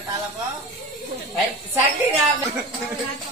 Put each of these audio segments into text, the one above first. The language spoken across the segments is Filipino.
Tala po? Ay, sagli na! Surprise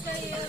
kayo.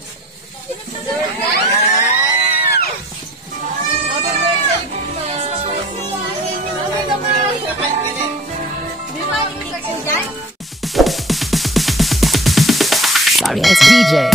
Happy birthday po, Sorry, it's DJ.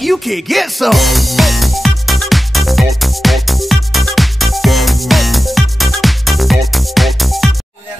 You can get some.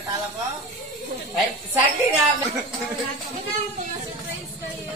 Tala po? Ay, sagli na! Surprise kayo.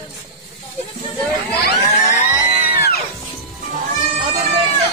Happy birthday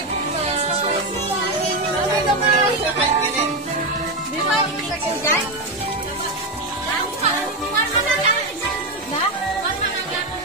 po, Di ba? Sakit dyan?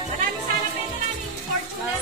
Maraming sana kayo maraming fortune.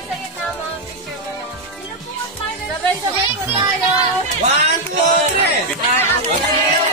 Sakit na mga picture ko. Sino po ang partner? Sabay-sabay po tayo. 1, 2, 3!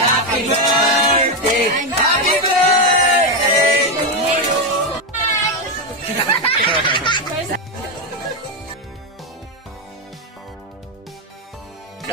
Happy birthday! Happy birthday!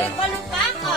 Palupa ka.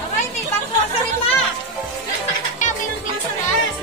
Abay, may pangkosari pa. Mayroon din sa ras.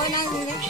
Ganang Jenelyn.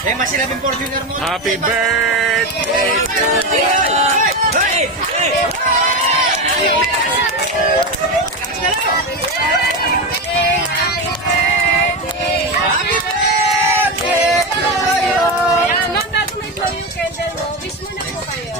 Eh, masilabing Fortuner mo. Happy birthday! Hey! Hey! Happy birthday to you! Ayan, ma'am, bago may blow yung candle mo, wish mo na po kayo.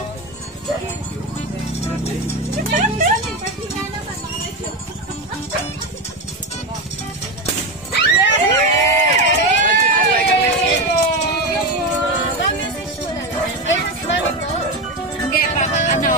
Hindi, pag ano,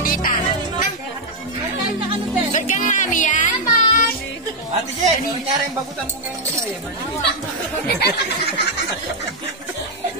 tita. Ba't ka mami yan? Ate Jen, nangyari yung bagutan ko ngayon sa'yo.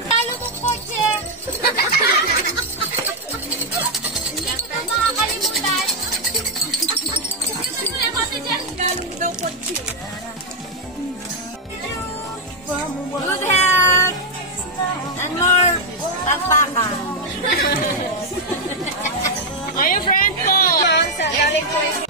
Talo mong kotse. Hindi ko na makakalimutan. Kasi mo naman si Jen, galong daw kotse. Good health and more pagpaka. Ayun, friend ko. Galing po yung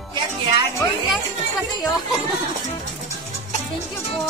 Yan! Uy, yes, pa sa'yo. Thank you po.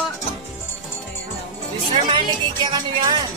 Mr. Manny, kikya ka yan!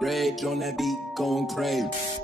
Rage on that beat, going crazy.